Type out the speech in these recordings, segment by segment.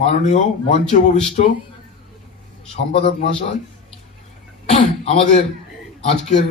মাননীয় মঞ্চে উপবিষ্ট সম্পাদক মহাশয়, আমাদের আজকের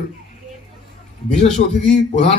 বিশেষ অতিথি, প্রধান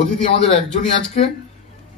অতিথি আমাদের একজনই আজকে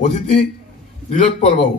অতিথি, নীলোৎপল বাবু।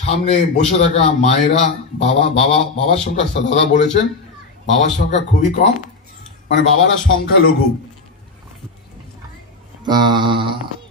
সামনে বসে থাকা মায়েরা, বাবার সংখ্যা দাদা বলেছেন বাবার সংখ্যা খুবই কম, মানে বাবারা সংখ্যা লঘু।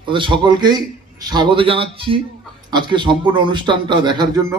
তাদের সকলকেই স্বাগত জানাচ্ছি আজকে সম্পূর্ণ অনুষ্ঠানটা দেখার জন্য।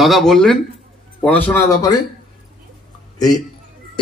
দাদা বললেন পড়াশোনার ব্যাপারে,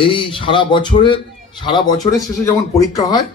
এই সারা বছরের শেষে যেমন পরীক্ষা হয়,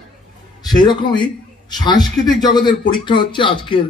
সেই রকমই সাংস্কৃতিক জগতের পরীক্ষা হচ্ছে আজকের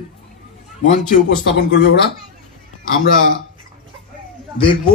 মঞ্চে উপস্থাপন করবে ওরা। আমরা দেখব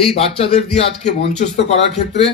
এই বাচ্চাদের দিয়ে আজকে মঞ্চস্থ করার ক্ষেত্রে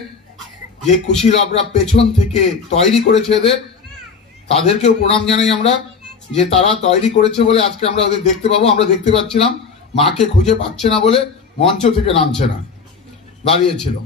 যে কুশীলবরা পেছন থেকে তৈরি করেছে এদের, তাদেরকেও প্রণাম জানাই আমরা, যে তারা তৈরি করেছে বলে আজকে আমরা ওদের দেখতে পাবো। আমরা দেখতে পাচ্ছিলাম মাকে খুঁজে পাচ্ছে না বলে মঞ্চ থেকে নামছে না, দাঁড়িয়েছিল।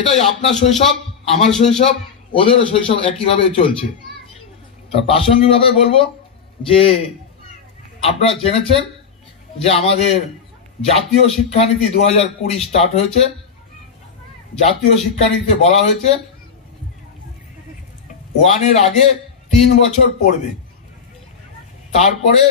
এটাই আপনার শৈশব, আমার শৈশব, ওদেরও শৈশব একইভাবে চলছে। তা প্রাসঙ্গিকভাবে বলবো যে আপনারা জেনেছেন যে আমাদের জাতীয় শিক্ষানীতি 2020 স্টার্ট হয়েছে। জাতীয় শিক্ষানীতিতে বলা হয়েছে 1-এর আগে 3 বছর পড়বে, তারপরে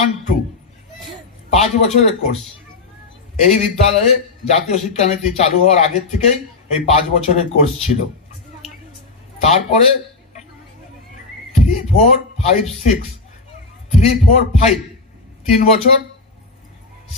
1-2 5 বছরের কোর্স। এই বিদ্যালয়ে জাতীয় শিক্ষানীতি চালু হওয়ার আগের থেকেই এই 5 বছরের কোর্স ছিল। তারপরে 3, 4, 5, 6 3, 4, 5 3 বছর,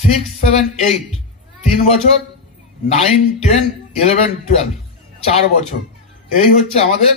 6, 7, 8 3 বছর, 9, 10, 11, 12 4 বছর। এই হচ্ছে আমাদের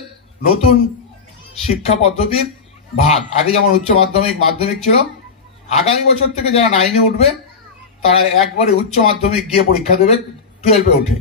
নতুন শিক্ষা পদ্ধতির ভাগ। আগে যেমন উচ্চ মাধ্যমিক ছিল, আগামী বছর থেকে যারা 9-এ উঠবে তারা একবারে উচ্চ মাধ্যমিক গিয়ে পরীক্ষা দেবে 12-এ উঠে,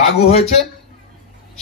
লাগু হয়েছে।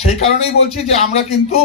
সেই কারণেই বলছি যে আমরা কিন্তু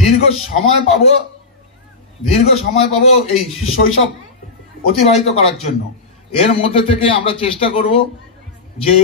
দীর্ঘ সময় পাবো এই শৈশব অতিবাহিত করার জন্য। এর মধ্যে থেকে আমরা চেষ্টা করব যে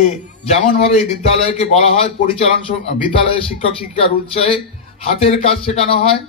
যেমনভাবে এই বিদ্যালয়কে বলা হয় বিদ্যালয়ের শিক্ষক শিক্ষিকার উৎসাহে হাতের কাজ শেখানো হয়,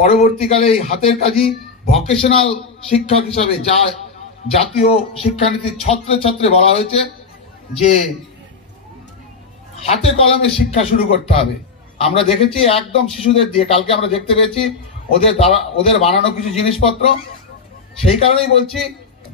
পরবর্তীকালে এই হাতের কাজই ভোকেশনাল শিক্ষক হিসাবে, যা জাতীয় শিক্ষানীতির ছত্রে বলা হয়েছে যে হাতে কলমে শিক্ষা শুরু করতে হবে। আমরা দেখেছি একদম শিশুদের দিয়ে, কালকে আমরা দেখতে পেয়েছি ওদের বানানো কিছু জিনিসপত্র। সেই কারণেই বলছি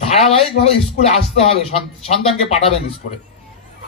ধারাবাহিকভাবে স্কুলে আসতে হবে, সন্তানকে পাঠাবেন স্কুলে,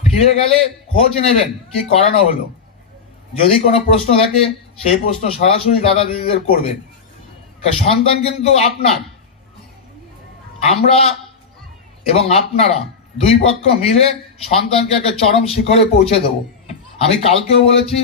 ফিরে গেলে খোঁজ নেবেন কি করানো হলো। যদি কোনো প্রশ্ন থাকে সেই প্রশ্ন সরাসরি দাদা দিদিদের করবেন। সন্তান কিন্তু আপনার, আমরা এবং আপনারা দুই পক্ষ মিলে সন্তানকে একটা চরম শিখরে পৌঁছে দেব। আমি কালকেও বলেছি,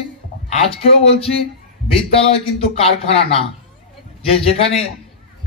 আজকেও বলছি, বিদ্যালয় কিন্তু কারখানা না যে যেখানে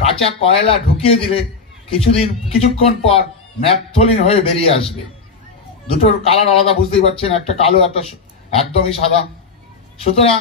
কাঁচা কয়লা ঢুকিয়ে দিলে কিছুক্ষণ পর ন্যাপথলিন হয়ে বেরিয়ে আসবে। দুটোর কালার আলাদা, বুঝতেই পারছেন, একটা কালো, একটা একদমই সাদা। সুতরাং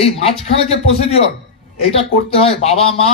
এই মাঝখানে যে প্রসিডিওর, এটা করতে হয় বাবা মা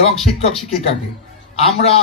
এবং শিক্ষক শিক্ষিকাকে। আমরা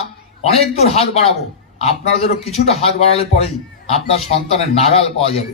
অনেক দূর হাত বাড়াবো, আপনাদেরও কিছুটা হাত বাড়ালে পরেই আপনার সন্তানের নাগাল পাওয়া যাবে।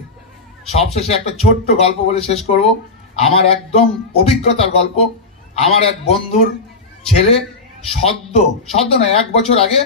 সবশেষে একটা ছোট্ট গল্প বলে শেষ করব, আমার একদম অভিজ্ঞতার গল্প। আমার এক বন্ধুর ছেলে সদ্য নয়, 1 বছর আগে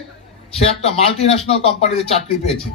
সে একটা মাল্টিন্যাশনাল কোম্পানিতে চাকরি পেয়েছে।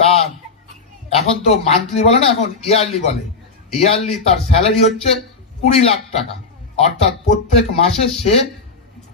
তার এখন তো মান্থলি বলে না, এখন ইয়ারলি বলে। ইয়ারলি তার স্যালারি হচ্ছে 20 লাখ টাকা, অর্থাৎ প্রত্যেক মাসে সে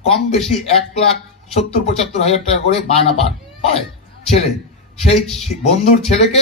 কম বেশি 1,70,75,000 টাকা করে মায়না পায় ছেলে। সেই বন্ধুর ছেলেকে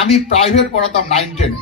আমি প্রাইভেট পড়াতাম 9-10-এ।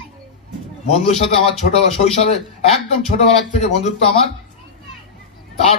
বন্ধুর সাথে আমার শৈশবে একদম ছোটবেলার থেকে বন্ধুত্ব আমার। তার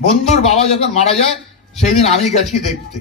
বন্ধুর বাবা যখন মারা যায় সেই দিন আমি গেছি দেখতে।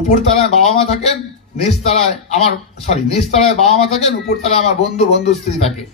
উপরতলায় বাবা মা থাকেন, নিচতলায় বাবা মা থাকেন, উপরতলায় আমার বন্ধুর স্ত্রী থাকে।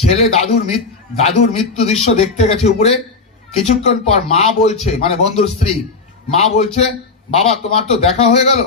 ছেলে দাদুর মৃত্যু দৃশ্য দেখতে গেছে উপরে। কিছুক্ষণ পর মা বলছে, মানে বন্ধুর স্ত্রী মা বলছে, বাবা তোমার তো দেখা হয়ে গেল,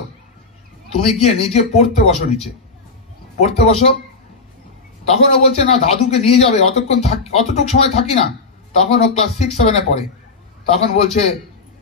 তুমি গিয়ে নিজে পড়তে বসো, নিচে পড়তে বসো। তখন ও বলছে না, দাদুকে নিয়ে যাবে, অতটুকু সময় থাকি না। তখন ও ক্লাস 6-7-এ পড়ে। তখন বলছে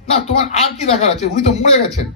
না, তোমার আর কি দেখার আছে, উনি তো মরে গেছেন,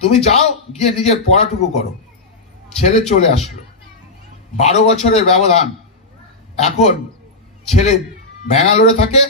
তুমি যাও গিয়ে নিজের পড়াটুকু করো। ছেলে চলে আসলো। 12 বছরের ব্যবধান। এখন ছেলে ব্যাঙ্গালোরে থাকে,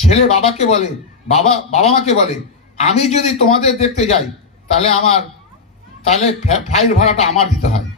ছেলে বাবাকে বলে, বাবা মাকে বলে আমি যদি তোমাদের দেখতে যাই তাহলে ফ্লাইট ভাড়াটা আমার দিতে হয়।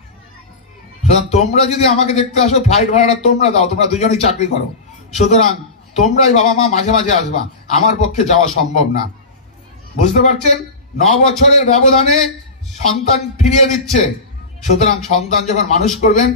সুতরাং তোমরা যদি আমাকে দেখতে আসো ফ্লাইট ভাড়াটা তোমরা দাও, তোমরা দুজনেই চাকরি করো, সুতরাং তোমরাই বাবা মা মাঝে মাঝে আসবা, আমার পক্ষে যাওয়া সম্ভব না। বুঝতে পারছেন? 9 বছরের ব্যবধানে সন্তান ফিরিয়ে দিচ্ছে। সুতরাং সন্তান যখন মানুষ করবেন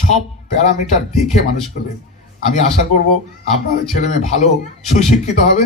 সব প্যারামিটার দেখে মানুষ করবেন। আমি আশা করব আপনাদের ছেলে মেয়ে ভালো সুশিক্ষিত হবে,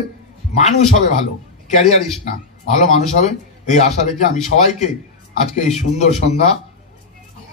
মানুষ হবে, ভালো ক্যারিয়ারিস্ট না, ভালো মানুষ হবে, এই আশা রেখে আমি সবাইকে আজকে এই সুন্দর সন্ধ্যা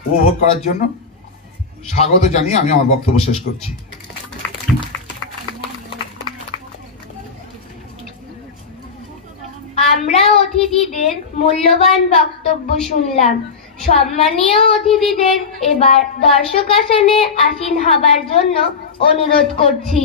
উপভোগ করার জন্য স্বাগত জানিয়ে আমি আমার বক্তব্য শেষ করছি। আমরা অতিথিদের মূল্যবান বক্তব্য শুনলাম। সম্মানীয় অতিথিদের এবার দর্শক আসনে আসীন হবার জন্য অনুরোধ করছি।